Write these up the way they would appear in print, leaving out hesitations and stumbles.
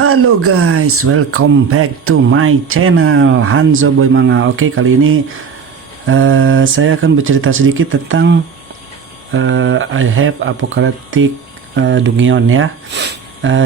Halo guys, welcome back to my channel Hanzo Boy Manga. Oke, kali ini saya akan bercerita sedikit tentang I Have Apocalyptic Dungeon ya.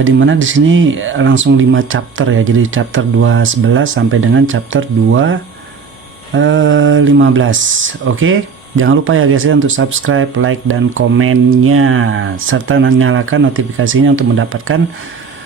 Dimana di sini langsung 5 chapter ya. Jadi chapter 211 sampai dengan chapter 215. Oke, jangan lupa ya guys ya untuk subscribe, like dan komennya serta nyalakan notifikasinya untuk mendapatkan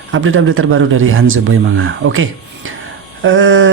update-update terbaru dari Hanzo Boy Manga. Oke,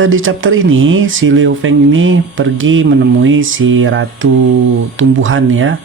di chapter ini si Liu Feng ini pergi menemui si Ratu Tumbuhan ya.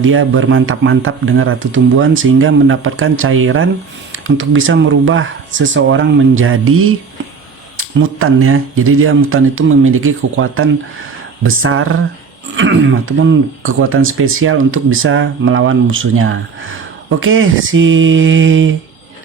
Dia bermantap-mantap dengan Ratu Tumbuhan sehingga mendapatkan cairan untuk bisa merubah seseorang menjadi mutan ya. Jadi dia mutan itu memiliki kekuatan besar ataupun kekuatan spesial untuk bisa melawan musuhnya. Oke, si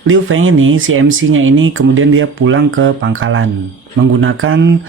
Liu Feng ini, si MC-nya ini kemudian dia pulang ke pangkalan menggunakan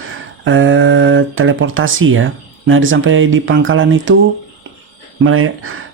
teleportasi ya. Nah, sampai di pangkalan itu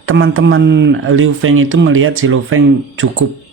teman-teman Liu Feng itu melihat si Liu Feng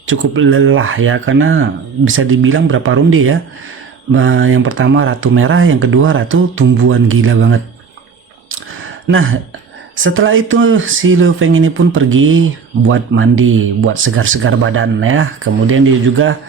cukup lelah ya, karena bisa dibilang berapa ronde ya. Yang pertama Ratu Merah, yang kedua Ratu Tumbuhan, gila banget. Nah, setelah itu si Liu Feng ini pun pergi buat mandi, buat segar-segar badan ya. Kemudian dia juga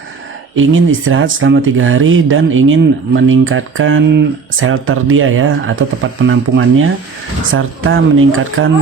ingin istirahat selama 3 hari dan ingin meningkatkan shelter dia ya, atau tempat penampungannya, serta meningkatkan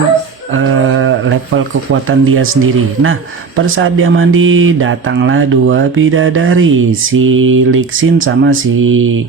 level kekuatan dia sendiri. Nah, pada saat dia mandi datanglah 2 bidadari, si Lixin sama si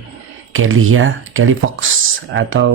Kelly ya, Kelly Fox atau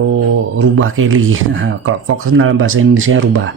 rubah Kelly. Kalau Fox dalam bahasa Indonesia rubah.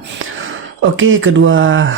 Oke, kedua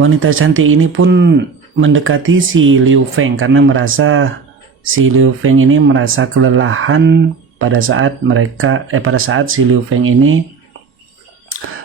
wanita cantik ini pun mendekati si Liu Feng karena merasa si Liu Feng ini merasa kelelahan pada saat si Liu Feng ini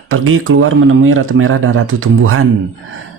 pergi keluar menemui Ratu Merah dan Ratu Tumbuhan.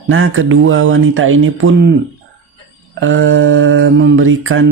Nah, kedua wanita ini pun memberikan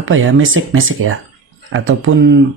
mesek ya, ataupun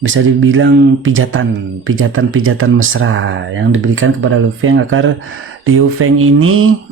bisa dibilang pijatan mesra yang diberikan kepada Liu Feng agar Liu Feng ini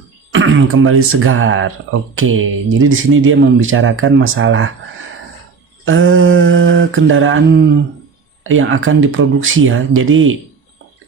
kembali segar. Oke, jadi di sini dia membicarakan masalah kendaraan yang akan diproduksi ya. Jadi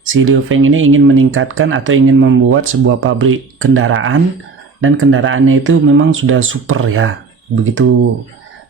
si Liu Feng ini ingin meningkatkan atau ingin membuat sebuah pabrik kendaraan, dan kendaraannya itu memang sudah super ya. Begitu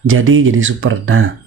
jadi super. Nah,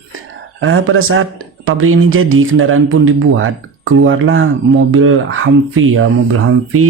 pada saat pabrik ini jadi, kendaraan pun dibuat, keluarlah mobil Humvee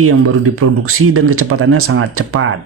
yang baru diproduksi dan kecepatannya sangat cepat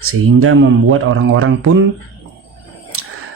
sehingga membuat orang-orang pun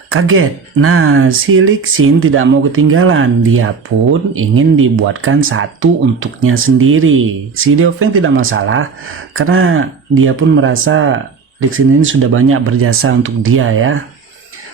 kaget. Nah, si Lixin tidak mau ketinggalan, dia pun ingin dibuatkan satu untuknya sendiri. Si Liu Feng tidak masalah karena dia pun merasa Lixin ini sudah banyak berjasa untuk dia ya.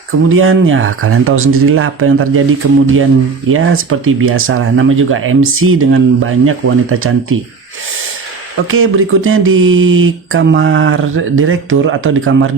Kemudian ya kalian tahu sendirilah apa yang terjadi kemudian ya, seperti biasalah, nama juga MC dengan banyak wanita cantik. Oke, berikutnya di kamar direktur atau di kamar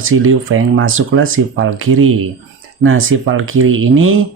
si Liu Feng masuklah si Valkyrie. Nah, si Valkyrie ini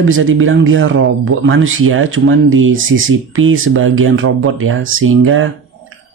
bisa dibilang dia robot manusia, cuman disisipi sebagian robot ya, sehingga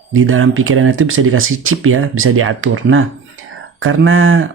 di dalam pikiran itu bisa dikasih chip ya, bisa diatur. Nah, karena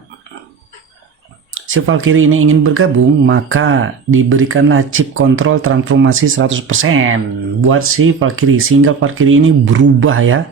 si Valkyrie ini ingin bergabung, maka diberikanlah chip kontrol transformasi 100% buat si Valkyrie, sehingga Valkyrie ini berubah ya.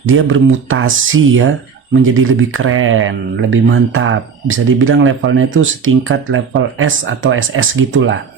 Dia bermutasi ya, menjadi lebih keren, lebih mantap. Bisa dibilang levelnya itu setingkat level S atau SS gitulah.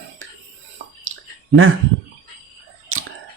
Nah,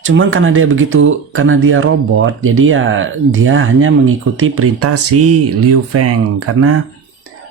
cuman karena dia robot, jadi ya dia hanya mengikuti perintah si Liu Feng, karena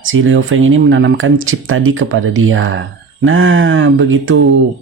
si Liu Feng ini menanamkan chip tadi kepada dia. Nah, begitu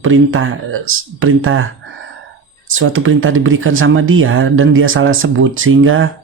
suatu perintah diberikan sama dia dan dia salah sebut, sehingga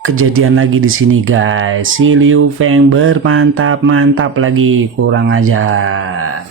kejadian lagi di sini guys. Si Liu Feng bermantap-mantap lagi, kurang ajar.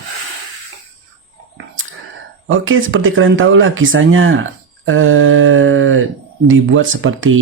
Oke, seperti kalian tahu lah kisahnya dibuat seperti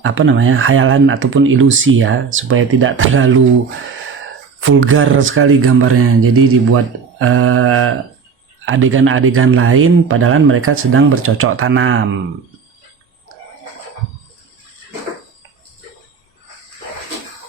hayalan ataupun ilusi ya, supaya tidak terlalu vulgar sekali gambarnya. Jadi dibuat adegan-adegan lain padahal mereka sedang bercocok tanam.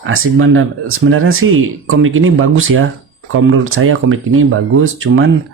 asik banget. Sebenarnya sih komik ini bagus ya. Kalau menurut saya komik ini bagus, cuman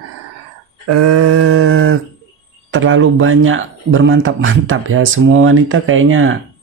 terlalu banyak bermantap-mantap ya. Semua wanita kayaknya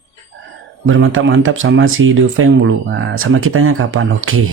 bermantap-mantap sama si Liu Feng mulu. Nah, sama kitanya kapan? Oke.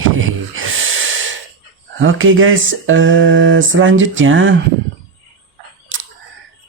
Oke guys, selanjutnya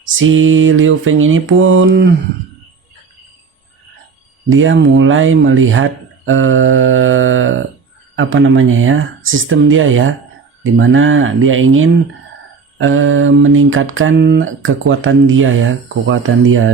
si Liu Feng ini pun dia mulai melihat apa namanya ya, sistem dia ya, dimana dia ingin meningkatkan kekuatan dia ya,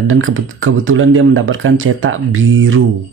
dan kebetulan dia mendapatkan cetak biru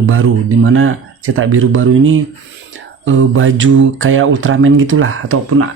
baru, dimana cetak biru baru ini baju kayak Ultraman gitulah, ataupun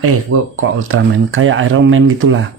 kok Ultraman, kayak Iron Man gitulah.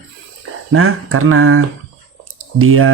Nah, karena dia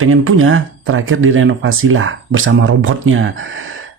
pengen punya, terakhir direnovasi lah bersama robotnya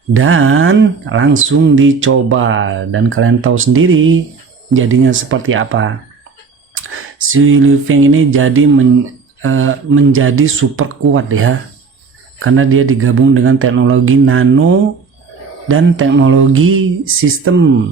dan langsung dicoba, dan kalian tahu sendiri jadinya seperti apa. Si Liu Feng ini jadi menjadi super kuat ya, karena dia digabung dengan teknologi nano dan teknologi sistem.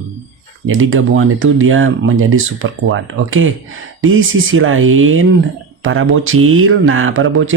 Jadi gabungan itu dia menjadi super kuat. Oke, di sisi lain para bocil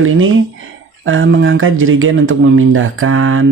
ini mengangkat jerigen untuk memindahkan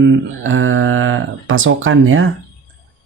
pasokan ya.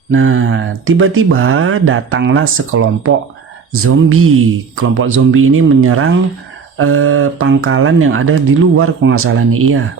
Nah, tiba-tiba datanglah sekelompok zombie. Kelompok zombie ini menyerang pangkalan yang ada di luar, kalau nggak salah nih, iya,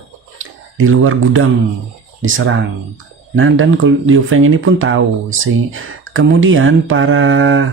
di luar gudang diserang. Nah, dan Liu Feng ini pun tahu sih. Kemudian para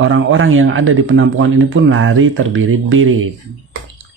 orang-orang yang ada di penampungan ini pun lari terbirit-birit.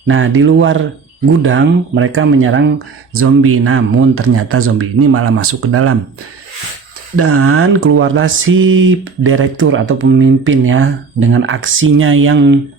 Nah, di luar gudang mereka menyerang zombie, namun ternyata zombie ini malah masuk ke dalam. Dan keluarlah si direktur atau pemimpin ya, dengan aksinya yang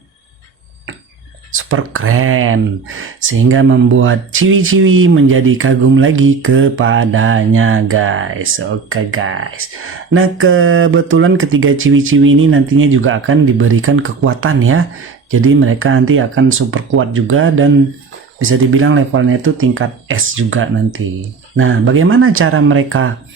super keren, sehingga membuat ciwi-ciwi menjadi kagum lagi kepadanya guys. Oke guys, nah kebetulan ketiga ciwi-ciwi ini nantinya juga akan diberikan kekuatan ya, jadi mereka nanti akan super kuat juga, dan bisa dibilang levelnya itu tingkat S juga nanti. Nah, bagaimana cara mereka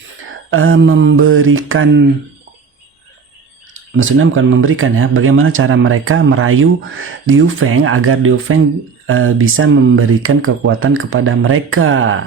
bagaimana cara mereka merayu Liu Feng agar Liu Feng bisa memberikan kekuatan kepada mereka,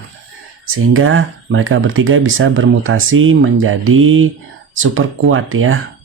sehingga mereka bertiga bisa bermutasi menjadi super kuat ya.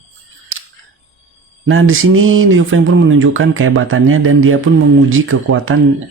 Nah, di sini Liu Feng pun menunjukkan kehebatannya, dan dia pun menguji kekuatan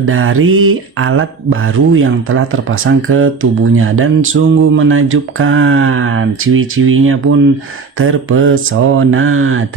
dari alat baru yang telah terpasang ke tubuhnya, dan sungguh menakjubkan. Ciwi-ciwinya pun terpesona,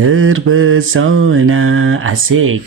asik.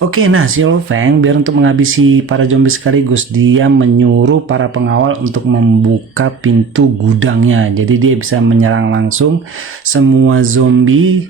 Oke, nah si Liu Feng biar untuk menghabisi para zombie sekaligus, dia menyuruh para pengawal untuk membuka pintu gudangnya, jadi dia bisa menyerang langsung semua zombie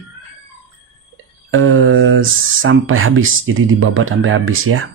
sampai habis, jadi dibabat sampai habis ya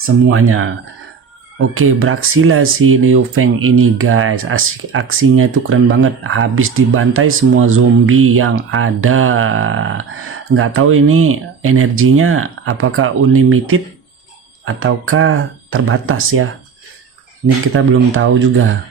semuanya. Oke, beraksilah si Liu Feng ini guys. Aksinya itu keren banget, habis dibantai semua zombie yang ada. Nggak tahu ini energinya apakah unlimited ataukah terbatas ya, ini kita belum tahu juga.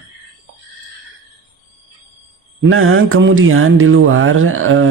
Nah, kemudian di luar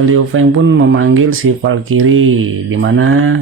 Liu Feng pun memanggil si Valkyrie, dimana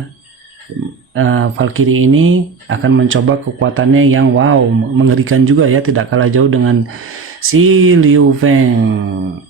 Valkyrie ini akan mencoba kekuatannya yang wow, mengerikan juga ya, tidak kalah jauh dengan si Liu Feng.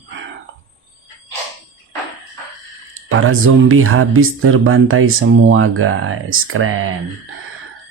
Para zombie habis terbantai semua guys, keren.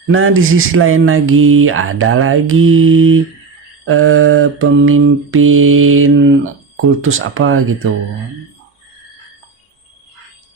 Nah, di sisi lain lagi ada lagi pemimpin kultus apa gitu.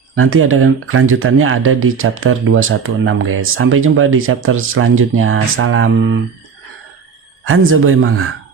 Nanti ada kelanjutannya, ada di chapter 216 guys. Sampai jumpa di chapter selanjutnya. Salam Hanzo Boy Manga.